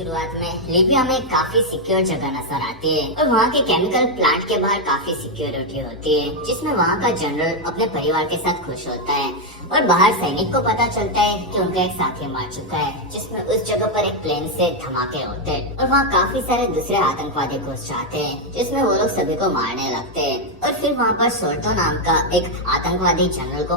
शुरुआत में लीबिया में काफी सिक्योर जगह नजर आती है और वहाँ के केमिकल प्लांट के बाहर काफी सिक्योरिटी होती है, जिसमें वहाँ का जनरल अपने परिवार के साथ खुश होता है और बाहर सैनिक को पता चलता है कि उनका एक साथी मर चुका है, जिसमें उस जगह पर एक प्लेन से धमाके होते हैं और वहाँ काफी सारे दूसरे आतंकवादी घुस जाते हैं, जिसमें वो लोग सभी को मारने लगते हैं। और फिर वहाँ पर सोर्टो नाम का एक आतंकवादी जनरल को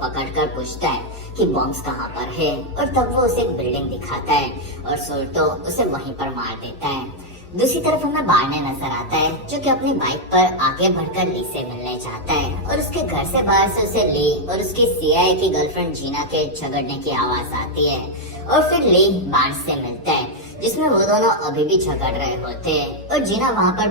पकड़कर पूछता है कि बॉम्ब्स कहाँ पर है, और तब वो उसे एक बिल्डिंग दिखाता है और सोर्टो उसे वहीं पर मार देता है। दूसरी तरफ हमें बारने नजर आता है, जो कि अपनी बाइक पर आगे बढ़कर ली से मिलने चाहता है और उसके घर से बाहर से उसे ली और उसकी सीआईए की गर्लफ्रेंड जीना के झगड़ने की आवाज आती है। और फिर ली बार्न्स से मिलता है, जिसमें वो दोनों अभी भी झगड़ रहे होते हैं और जीना वहाँ पर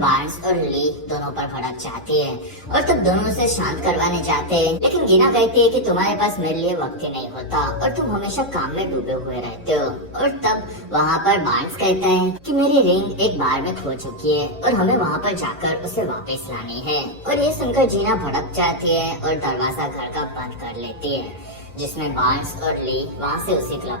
बार्न्स और ली दोनों पर भड़क जाती है और तब दोनों उसे शांत करवाने जाते हैं, लेकिन जीना कहती है कि तुम्हारे पास मेरे लिए वक्त ही नहीं होता और तुम हमेशा काम में डूबे हुए रहते हो। और तब वहाँ पर बार्न्स कहता है कि मेरी रिंग एक बार में खो चुकी है और हमें वहाँ पर जाकर उसे वापस लानी है। और ये सुनकर जीना भड़क जाती है और दरवाजा घर का बंद कर लेती है, जिसमें बार्न्स और ली वहाँ से उसी क्लब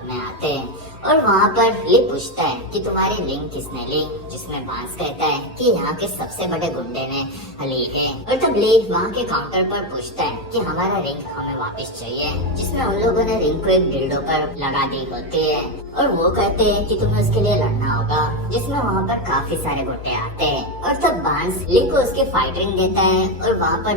में आते हैं और वहाँ पर ली पूछता है कि तुम्हारी रिंग किसने ली, जिसमें बार्न्स कहता है कि यहाँ के सबसे बड़े गुंडे ने ली है। और तब ली वहाँ के काउंटर पर पूछता है कि हमारा रिंग हमें वापस चाहिए, जिसमें उन लोगों ने रिंग को एक डिल्डो पर लगा दी होती है और वो कहते हैं कि तुम्हें उसके लिए लड़ना होगा, जिसमें वहाँ पर काफी सारे गुंडे आते हैं। और तब बार्न्स ली को उसकी फाइट रिंग देता है और वहाँ पर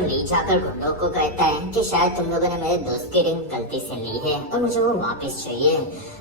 ली जाकर गुंडों को कहता है कि शायद तुम लोगों ने मेरे दोस्त की रिंग गलती से ली है और मुझे वो वापस चाहिए।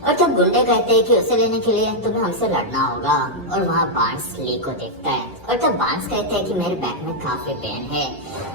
और तब गुंडे कहते हैं कि उसे लेने के लिए तुम्हें हमसे लड़ना होगा। और वहाँ बार्न्स ली को देखता है और तब बार्न्स कहते हैं कि मेरे बैक में काफी पेन है।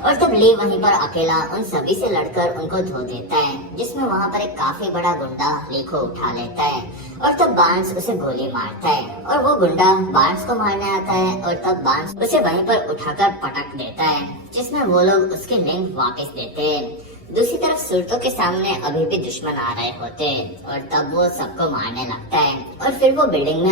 और तब ली वहीं पर अकेला उन सभी से लड़कर उनको धो देता है, जिसमें वहाँ पर एक काफी बड़ा गुंडा ली को उठा लेता है और तब बार्न्स उसे गोली मारता है और वो गुंडा बार्न्स को मारने आता है और तब बार्न्स उसे वहीं पर उठाकर पटक देता है, जिसमें वो लोग उसकी रिंग वापस देते हैं। दूसरी तरफ सुरतो के सामने अभी भी दुश्मन आ रहे होते हैं और तब वो सबको मारने लगता है और फिर वो बिल्डिंग में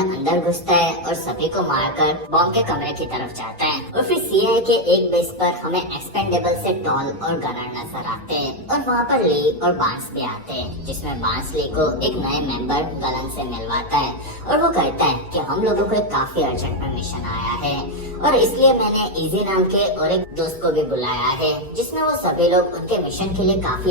अंदर घुसता है और सभी को मारकर बॉम्ब के कमरे की तरफ जाता है। और फिर सीआईए के एक बेस पर हमें एक्सपेंडेबल से टॉल और गनर नजर आते हैं और वहाँ पर ली और बार्न्स भी आते हैं, जिसमें बार्न्स ली को एक नए मेंबर गलन से मिलवाता है और वो कहता है कि हम लोगों को एक काफी अर्जेंट में मिशन आया है और इसलिए मैंने इजी नाम के और एक दोस्त को भी बुलाया है, जिसमें वो सभी लोग उनके मिशन के लिए काफी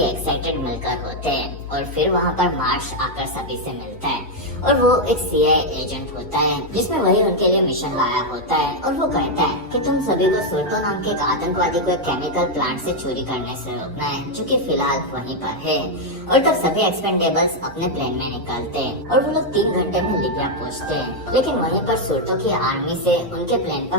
एक्साइटेड मिलकर होते हैं। और फिर वहाँ पर मार्श आकर सभी से मिलता है और वो एक सीआईए एजेंट होता है, जिसमें वही उनके लिए मिशन लाया होता है और वो कहता है कि तुम सभी को सुरतो नाम के एक आतंकवादी को एक केमिकल प्लांट से चोरी करने से रोकना है, जो कि फिलहाल वहीं पर है। और तब सभी एक्सपेंडेबल्स अपने प्लेन में निकलते हैं और वो लोग 3 घंटे में लीबिया पहुँचते हैं, लेकिन वहीं पर सुरतो की आर्मी से उनके प्लेन पर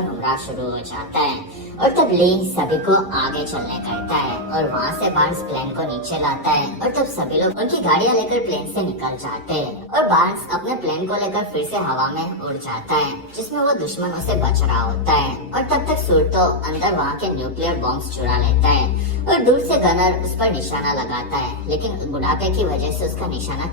हमला शुरू हो जाता है। और तब ली सभी को आगे चलने कहता है और वहाँ से बार्न्स प्लेन को नीचे लाता है और तब सभी लोग उनकी गाड़ियाँ लेकर प्लेन से निकल जाते हैं और बार्न्स अपने प्लेन को लेकर फिर से हवा में उड़ जाता है, जिसमें वो दुश्मनों से बच रहा होता है। और तब तक सुरतो अंदर वहाँ के न्यूक्लियर बॉम्ब्स चुरा लेता है और दूर से गनर उस पर निशाना लगाता है, लेकिन बुढ़ापे की वजह से उसका निशाना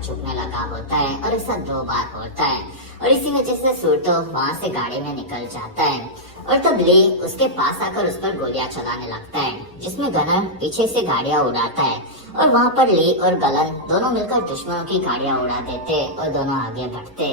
चुभने लगा होता है और ऐसा 2 बार होता है और इसी वजह से सुरतो वहाँ से गाड़ी में निकल जाता है। और तब ली उसके पास आकर उस पर गोलियां चलाने लगता है, जिसमें गनर पीछे से गाड़ियां उड़ाता है और वहाँ पर ली और गलन दोनों मिलकर दुश्मनों की गाड़ियां उड़ा देते और दोनों आगे बढ़ते,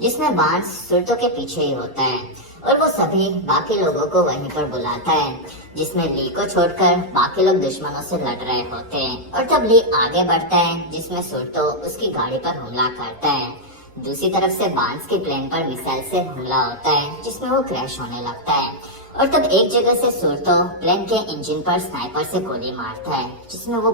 जिसमें बार्न्स सुरतो के पीछे ही होता है और वो सभी बाकी लोगों को वहीं पर बुलाता है, जिसमें ली को छोड़कर बाकी लोग दुश्मनों से लड़ रहे होते हैं। और तब ली आगे बढ़ता है, जिसमें सुरतो उसकी गाड़ी पर हमला करता है। दूसरी तरफ से बार्न्स की प्लेन पर मिसाइल से हमला होता है, जिसमें वो क्रैश होने लगता है। और तब एक जगह से सुरतो प्लेन के इंजन पर स्नाइपर से गोली मारता है, जिसमें वो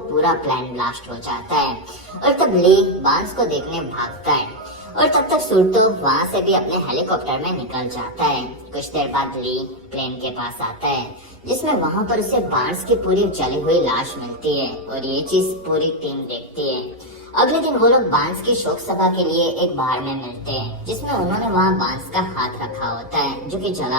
पूरा प्लेन ब्लास्ट हो जाता है। और तब ली बार्न्स को देखने भागता है और तब तक सुरतो वहाँ से भी अपने हेलीकॉप्टर में निकल जाता है। कुछ देर बाद ली प्लेन के पास आता है, जिसमें वहाँ पर उसे बार्न्स की पूरी जली हुई लाश मिलती है और ये चीज पूरी टीम देखती है। अगले दिन वो लोग बार्न्स की शोक सभा के लिए एक बार में मिलते हैं, जिसमें उन्होंने वहाँ बार्न्स का हाथ रखा होता है, जो कि जला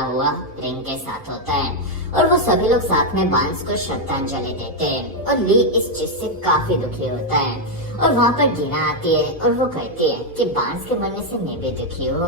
हुआ रिंग के साथ होता है और वो सभी लोग साथ में बार्न्स को श्रद्धांजलि देते हैं। और ली इस चीज से काफी दुखी होता है और वहाँ पर गीना आती है और वो कहती है कि बार्न्स के मरने से मैं भी दुखी हूँ।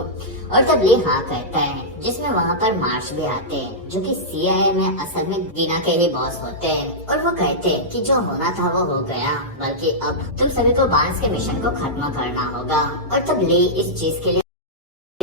और तब ली हाँ कहता है, जिसमें वहाँ पर मार्श भी आते हैं, जो कि सीआईए में असल में गीना के ही बॉस होते हैं। और वो कहते हैं कि जो होना था वो हो गया, बल्कि अब तुम सभी को बार्न्स के मिशन को खत्म करना होगा। और तब ली इस चीज के लिए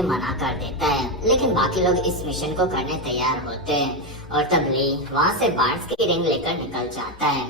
मना कर देता है, लेकिन बाकी लोग इस मिशन को करने तैयार होते हैं और तब ली वहाँ से बार्स की रिंग लेकर निकल जाता है।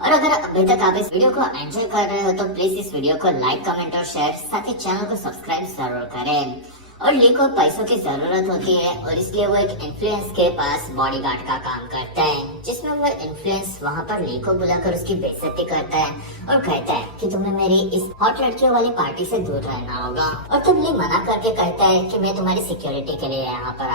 और अगर अभी तक आप इस वीडियो को एंजॉय कर रहे हो तो प्लीज इस वीडियो को लाइक, कमेंट और शेयर, साथ ही चैनल को सब्सक्राइब जरूर करें। और ली को पैसों की जरूरत होती है और इसलिए वो एक इन्फ्लुएंस के पास बॉडीगार्ड का काम करता है, जिसमें वो इन्फ्लुएंस वहाँ पर ली को बुलाकर उसकी बेइज्जती करता है और कहता है कि तुम्हें मेरी इस हॉट लड़कियों वाली पार्टी से दूर रहना होगा। और तब ली मना करके कहता है कि मैं तुम्हारी सिक्योरिटी के लिए यहाँ पर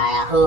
आया हूँ।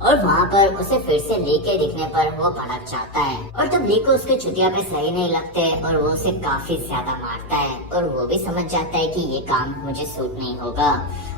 और वहाँ पर उसे फिर से ली के दिखने पर वो भड़क जाता है और तब ली को उसके चुतिया पे सही नहीं लगते और वो उसे काफी ज्यादा मारता है और वो भी समझ जाता है कि ये काम मुझे सूट नहीं होगा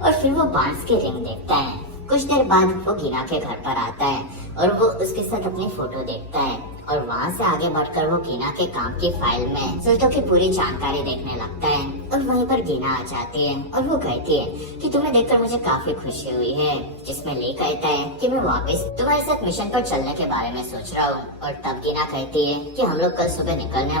और फिर वो बांस की रिंग देखता है। कुछ देर बाद वो गिना के घर पर आता है और वो उसके साथ अपनी फोटो देखता है और वहाँ से आगे बढ़कर वो गिना के काम की फाइल में सुल्तो की पूरी जानकारी देखने लगता है और वहीं पर गिना आ जाती है और वो कहती है कि तुम्हें देखकर मुझे काफी खुशी हुई है, जिसमें ली कहता है कि मैं वापस तुम्हारे साथ मिशन पर चलने के बारे में सोच रहा हूँ। और तब गिना कहती है कि हम लोग कल सुबह निकलने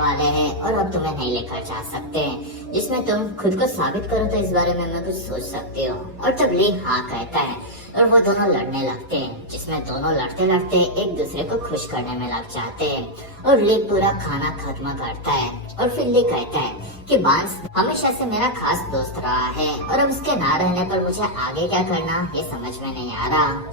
वाले हैं और अब तुम्हें नहीं लेकर जा सकते, जिसमें तुम खुद को साबित करो तो इस बारे में मैं कुछ सोच सकती हूँ। और तब ली हाँ कहता है और वो दोनों लड़ने लगते हैं, जिसमें दोनों लड़ते लड़ते एक दूसरे को खुश करने में लग जाते हैं और ली पूरा खाना खत्म करता है। और फिर ली कहता है कि बांस हमेशा से मेरा खास दोस्त रहा है और अब उसके ना रहने पर मुझे आगे क्या करना ये समझ में नहीं आ रहा,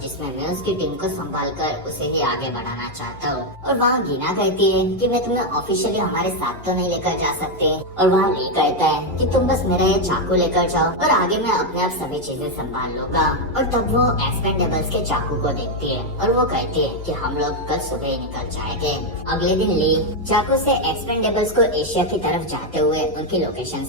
जिसमें मैं उसकी टीम को संभाल कर उसे ही आगे बढ़ाना चाहता हूँ। और वहाँ गिना कहती है कि मैं तुम्हें ऑफिशियली हमारे साथ तो नहीं लेकर जा सकते और वहाँ ली कहता है कि तुम बस मेरा ये चाकू लेकर जाओ और आगे मैं अपने आप सभी चीजें संभाल लूंगा। और तब वो एक्सपेंडेबल्स के चाकू को देखती है और वो कहती है कि हम लोग कल सुबह ही निकल जाएंगे। अगले दिन ली चाकू से एक्सपेंडेबल्स को एशिया की तरफ जाते हुए उनकी लोकेशंस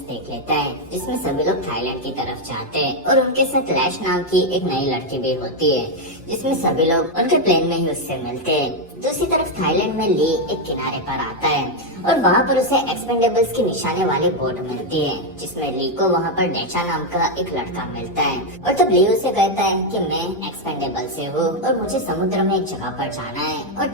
देख लेता है, जिसमें सभी लोग थाईलैंड की तरफ जाते हैं और उनके साथ लैश नाम की एक नई लड़की भी होती है, जिसमें सभी लोग उनके प्लेन में ही उससे मिलते हैं। दूसरी तरफ थाईलैंड में ली एक किनारे पर आता है और वहाँ पर उसे एक्सपेंडेबल्स की निशाने वाली बोट मिलती है, जिसमें ली को वहाँ पर डेचा नाम का एक लड़का मिलता है। और तब ली उसे कहता है कि मैं एक्सपेंडेबल से हूँ और मुझे समुद्र में एक जगह पर जाना है। और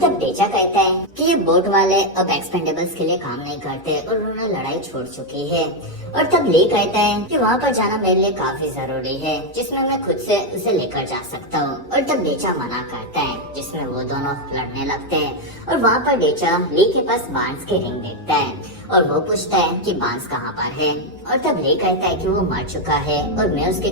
तब डेचा कहता है कि ये बोट वाले अब एक्सपेंडेबल्स के लिए काम नहीं करते और उन्होंने लड़ाई छोड़ चुकी है। और तब ली कहता है कि वहाँ पर जाना मेरे लिए काफी जरूरी है, जिसमें मैं खुद से उसे लेकर जा सकता हूँ। और तब डेचा मना करता है, जिसमें वो दोनों लड़ने लगते हैं। और वहाँ पर डेचा ली के पास बांस की रिंग देखता है और वो पूछता है कि बांस कहाँ पर है। और तब ली कहता है कि वो मर चुका है और मैं उसके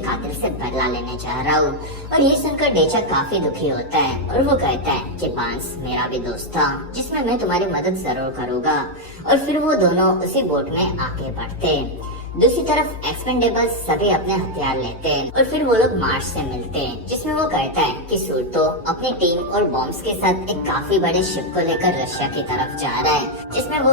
कातिल से बदला लेने जा रहा हूँ। और ये सुनकर डेचा काफी दुखी होता है और वो कहता है कि बांस मेरा भी दोस्त था, जिसमें मैं तुम्हारी मदद जरूर करूँगा। और फिर वो दोनों उसी बोट में आगे बढ़ते हैं। दूसरी तरफ एक्सपेंडेबल्स सभी अपने हथियार लेते हैं और फिर वो लोग मार्स से मिलते हैं, जिसमें वो कहता है कि सूर्तो अपनी टीम और बॉम्ब्स के साथ एक काफी बड़े शिप को लेकर रशिया की तरफ जा रहा है, जिसमें वो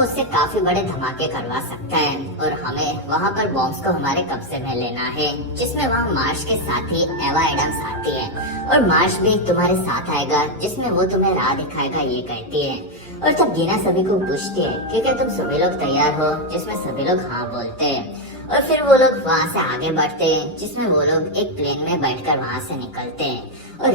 उससे काफी बड़े धमाके करवा सकता है और हमें वहाँ पर बॉम्ब्स को हमारे कब्जे में लेना है, जिसमें वहाँ मार्श के साथ ही एवा एडम्स आती है और मार्श भी तुम्हारे साथ आएगा, जिसमें वो तुम्हें राह दिखाएगा ये कहती है। और तब गिना सभी को पूछती है कि क्या तुम सभी लोग तैयार हो, जिसमें सभी लोग हाँ बोलते हैं। और फिर वो लोग वहाँ से आगे बढ़ते हैं, जिसमें वो लोग एक प्लेन में बैठकर वहाँ से निकलते हैं और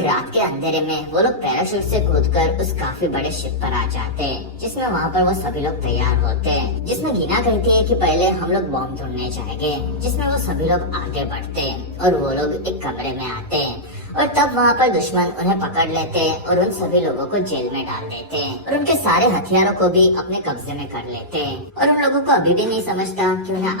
रात के अंधेरे में वो लोग पैराशूट से कूदकर उस काफी बड़े शिप पर आ जाते हैं, जिसमें वहाँ पर वो सभी लोग तैयार होते हैं। जिसमें गिना कहती है कि पहले हम लोग बॉम्ब ढूंढने जाएंगे, जिसमें वो सभी लोग आगे बढ़ते हैं और वो लोग एक कमरे में आते हैं और तब वहाँ पर दुश्मन उन्हें पकड़ लेते हैं और उन सभी लोगों को जेल में डाल देते हैं और उनके सारे हथियारों को भी अपने कब्जे में कर लेते हैं। और उन लोगों को अभी भी नहीं समझता कि उन्हें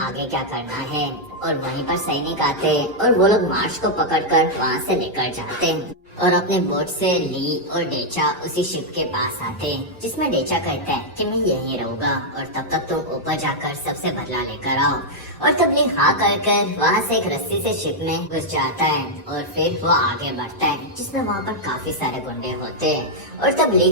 आगे क्या करना है। और वहीं पर सैनिक आते हैं और वो लोग मार्श को पकड़कर वहाँ से लेकर जाते हैं और अपने बोट से ली और डेचा उसी शिप के पास आते हैं, जिसमें डेचा कहता है कि मैं यहीं रहूंगा और तब तक तुम ऊपर जाकर सबसे बदला लेकर आओ। और तब ली हाँ कहकर वहाँ से एक रस्सी से शिप में घुस जाता है और फिर वो आगे बढ़ता है, जिसमें वहाँ पर काफी सारे गुंडे होते हैं। और तब ली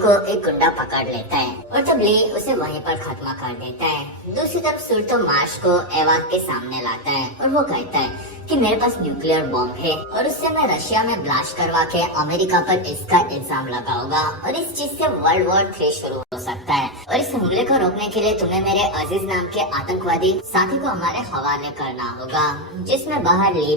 को एक गुंडा पकड़ लेता है और तब ली उसे वहीं पर खत्म कर देता है। दूसरी तरफ सुर्तो मार्श को एवा के सामने लाता है और वो कहता है कि मेरे पास न्यूक्लियर बॉम्ब है और उससे मैं रशिया में ब्लास्ट करवा के अमेरिका पर इसका इल्जाम लगाऊंगा और इस चीज से वर्ल्ड वॉर 3 शुरू हो सकता है और इस हमले को रोकने के लिए तुम्हें मेरे अजीज नाम के आतंकवादी साथी को हमारे हवाले करना होगा। जिसमें बाहर ली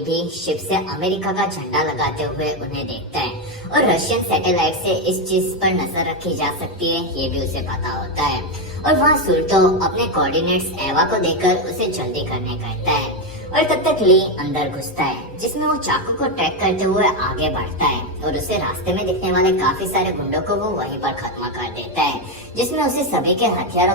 भी शिप से अमेरिका का झंडा लगाते हुए उन्हें देखता है और रशियन सैटेलाइट से इस चीज पर नजर रखी जा सकती है ये भी उसे पता होता है। और वहाँ सुर्तो अपने कोऑर्डिनेट्स एवा को देकर उसे जल्दी करने कहता है और तब तक ली अंदर घुसता है, जिसमें वो चाकू को ट्रैक करते हुए आगे बढ़ता है और उसे रास्ते में दिखने वाले काफी सारे गुंडों को वो वहीं पर खत्म कर देता है, जिसमें उसे सभी के हथियारों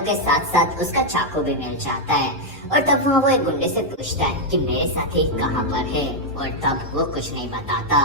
के साथ साथ उसका चाकू भी मिल जाता है। और तब वहाँ वो एक गुंडे से पूछता है कि मेरे साथी कहाँ पर है, और तब वो कुछ नहीं बताता,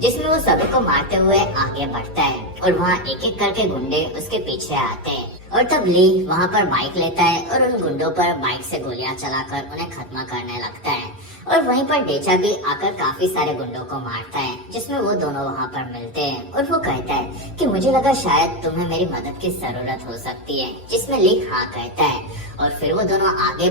जिसमें वो सभी को मारते हुए आगे बढ़ता है और वहाँ एक एक करके गुंडे उसके पीछे आते हैं। और तब ली वहाँ पर बाइक लेता है और उन गुंडों पर बाइक से गोलियां चलाकर उन्हें खत्म करने लगता है। और वहीं पर डेचा भी आकर काफी सारे गुंडों को मारता है, जिसमें वो दोनों वहाँ पर मिलते हैं और वो कहता है कि मुझे लगा शायद तुम्हें मेरी मदद की जरूरत हो सकती है, जिसमें ली हाँ कहता है। और फिर वो दोनों आगे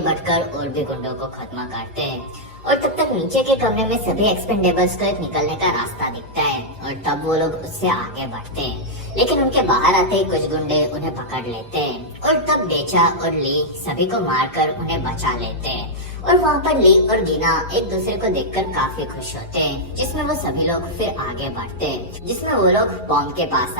बढ़कर और भी गुंडों को खत्म करते हैं। और तब तक नीचे के कमरे में सभी एक्सपेंडेबल्स को एक निकलने का रास्ता दिखता है और तब वो लोग उससे आगे बढ़ते हैं, लेकिन उनके बाहर आते ही कुछ गुंडे उन्हें पकड़ लेते हैं। और तब डेचा और ली सभी को मारकर उन्हें बचा लेते हैं। और वहाँ पर ली और गीना एक दूसरे को देखकर काफी खुश होते हैं, जिसमें वो सभी लोग फिर आगे बढ़ते हैं, जिसमें वो लोग बॉम्ब के पास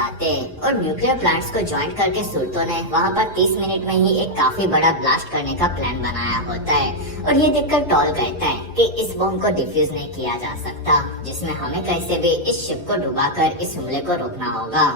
आते हैं। और न्यूक्लियर प्लांट्स को ज्वाइन करके सूरतों ने वहाँ पर 30 मिनट में ही एक काफी बड़ा ब्लास्ट करने का प्लान बनाया होता है। और ये देखकर टॉल कहता है कि इस बॉम्ब को डिफ्यूज नहीं किया जा सकता, जिसमें हमें कैसे भी इस शिप को डुबाकर इस हमले को रोकना होगा।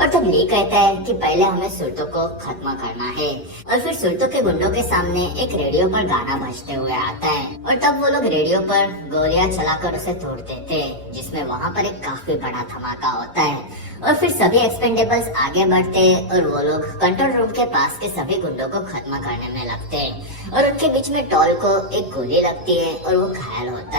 और तब ली कहता है कि पहले हमें सुरतों को खत्म करना है। और फिर सुरतों के गुंडों के सामने एक रेडियो पर गाना बजते हुए आता है और तब वो लोग रेडियो पर गोलियां चलाकर उसे तोड़ देते हैं, जिसमें वहाँ पर एक काफी बड़ा धमाका होता है। और फिर सभी एक्सपेंडेबल्स आगे बढ़ते और वो लोग कंट्रोल रूम के पास के सभी गुंडों को खत्म करने में लगते हैं। और उनके बीच में टॉल को एक गोली लगती है और वो घायल होता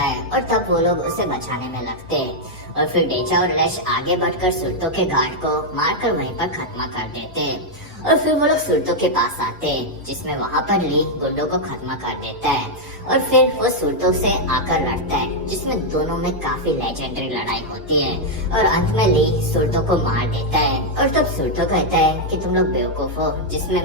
है और तब वो लोग उसे बचाने में लगते हैं। और फिर डेचा और रैश आगे बढ़कर सुरतों के गार्ड को मारकर वहीं पर खत्म कर देते हैं। और फिर वो लोग सुरतों के पास आते हैं, जिसमें वहाँ पर ली गुंडों को खत्म कर देता है। और फिर वो सुरतों से आकर लड़ता है, जिसमें दोनों में काफी लेजेंडरी लड़ाई होती है। और अंत में ली सुरतों को मार देता है। और तब सुरतों कहता है कि तुम लोग बेवकूफ हो, जिसमें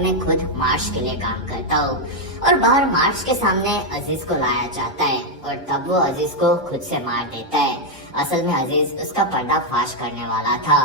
मैं खुद मार्श के लिए काम करता हूँ। और बाहर मार्श के सामने अजीज को लाया जाता है और तब वो अजीज को खुद से मार देता है। असल में अजीज उसका पर्दाफाश करने वाला था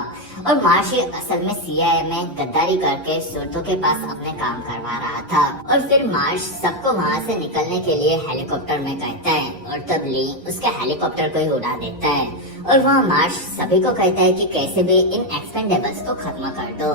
और मार्श असल में CIA में गद्दारी करके सुरतों के पास अपने काम करवा रहा था। और फिर मार्श सबको वहाँ से निकलने के लिए हेलीकॉप्टर में कहता है और तब ली उसके हेलीकॉप्टर को ही उड़ा देता है। और वहाँ मार्श सभी को कहता है कि कैसे भी इन एक्सपेंडेबल्स को खत्म कर दो,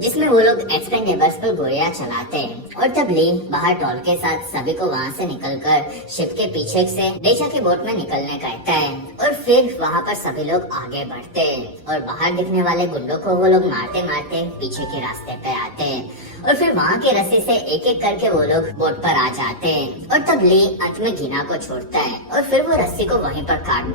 जिसमें वो लोग एक्सपेंडेबल्स पर गोलियां चलाते हैं। और तब ली बाहर टॉल के साथ सभी को वहाँ से निकलकर शिप के पीछे से डेचा की बोट में निकलने कहता है। और फिर वहाँ पर सभी लोग आगे बढ़ते हैं और बाहर दिखने वाले गुंडों को वो लोग मारते मारते पीछे के रास्ते पे आते हैं। और फिर वहाँ के रस्सी से एक एक करके वो लोग बोट पर आ जाते हैं। और तब ली अंत में गीना को छोड़ता है और फिर वो रस्सी को वहीं पर काट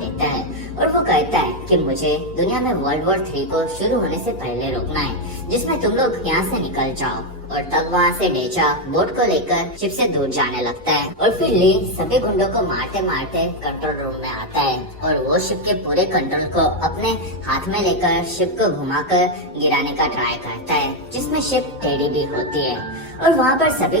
देता है और वो कहता है कि मुझे दुनिया में वर्ल्ड वॉर 3 को शुरू होने से पहले रोकना है, जिसमें तुम लोग यहाँ से निकल जाओ। और तब वहाँ से डेचा बोट को लेकर शिप से दूर जाने लगता है। और फिर ली सभी गुंडों को मारते मारते कंट्रोल रूम में आता है और वो शिप के पूरे कंट्रोल को अपने हाथ में लेकर शिप को घुमाकर गिराने का ट्राई करता है, जिसमें शिप टेढ़ी भी होती है। और वहाँ पर सभी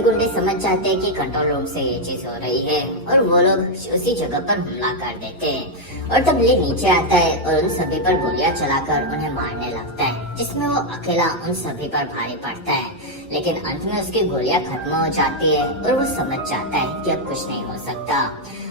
गुंडे समझ जाते हैं कि कंट्रोल रूम से ये चीज हो रही है और वो लोग उसी जगह पर हमला कर देते हैं। और तब ली नीचे आता है और उन सभी पर गोलियां चलाकर उन्हें मारने लगता है, जिसमें वो अकेला उन सभी पर भारी पड़ता है। लेकिन अंत में उसकी गोलियां खत्म हो जाती है और वो समझ जाता है कि अब कुछ नहीं हो सकता।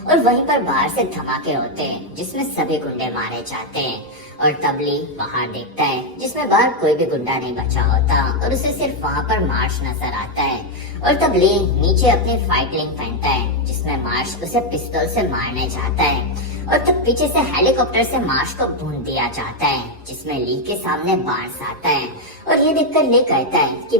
और वहीं पर बाहर से धमाके होते हैं, जिसमें सभी गुंडे मारे जाते हैं। और तब ली बाहर देखता है, जिसमें बाहर कोई भी गुंडा नहीं बचा होता और उसे सिर्फ वहाँ पर मार्श नजर आता है। और तब ली नीचे अपनी फाइटलिंग पहनता है, जिसमें मार्श उसे पिस्तौल से मारने जाता है। और तब पीछे से हेलीकॉप्टर से मार्श को भून दिया जाता है, जिसमें ली के सामने बार्स आता है। और ये देखकर ली कहता है कि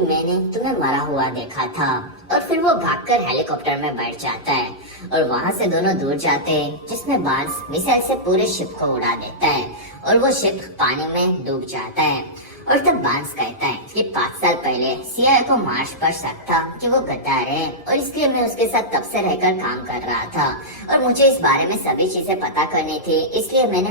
मैंने तुम्हें मरा हुआ देखा था। और फिर वो भागकर हेलीकॉप्टर में बैठ जाता है और वहाँ से दोनों दूर जाते हैं, जिसमें बार्स मिसाइल से पूरे शिप को उड़ा देता है और वो शिप पानी में डूब जाता है। और तब बांस कहता है कि 5 साल पहले CIA को मार्श पर शक था कि वो गद्दार है और इसलिए मैं उसके साथ तब से रहकर काम कर रहा था और मुझे इस बारे में सभी चीजें पता करनी थी, इसलिए मैंने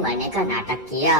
मरने का नाटक किया।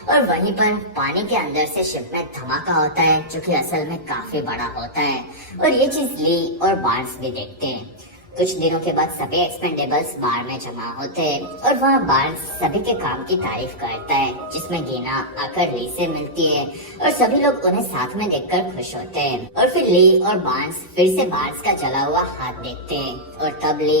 और वहीं पर पानी के अंदर से शिप में धमाका होता है, जो कि असल में काफी बड़ा होता है और ये चीज ली और बार्स भी देखते हैं। कुछ दिनों के बाद सभी एक्सपेंडेबल्स बार में जमा होते हैं और वहाँ बार सभी के काम की तारीफ करता है, जिसमें गीना आकर ली से मिलती है और सभी लोग उन्हें साथ में देखकर खुश होते हैं। और फिर ली और बार्न्स फिर से बार्न्स का जला हुआ हाथ देखते हैं और तब ली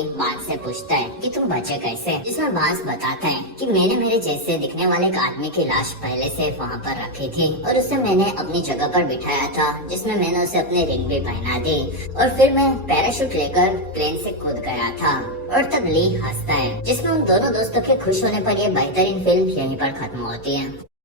बार्न्स से पूछता है कि तुम बचे कैसे, जिसमें बार्न्स बताता है कि मैंने मेरे जैसे दिखने वाले एक आदमी की लाश पहले से वहाँ पर रखी थी और उसे मैंने अपनी जगह पर बिठाया था, जिसमें मैंने उसे अपनी रिंग भी पहना दी और फिर मैं पैराशूट लेकर प्लेन से कूद गया था। और तब ली हंसता है, जिसमें उन दोनों दोस्तों के खुश होने पर यह बेहतरीन फिल्म यहीं पर खत्म होती है।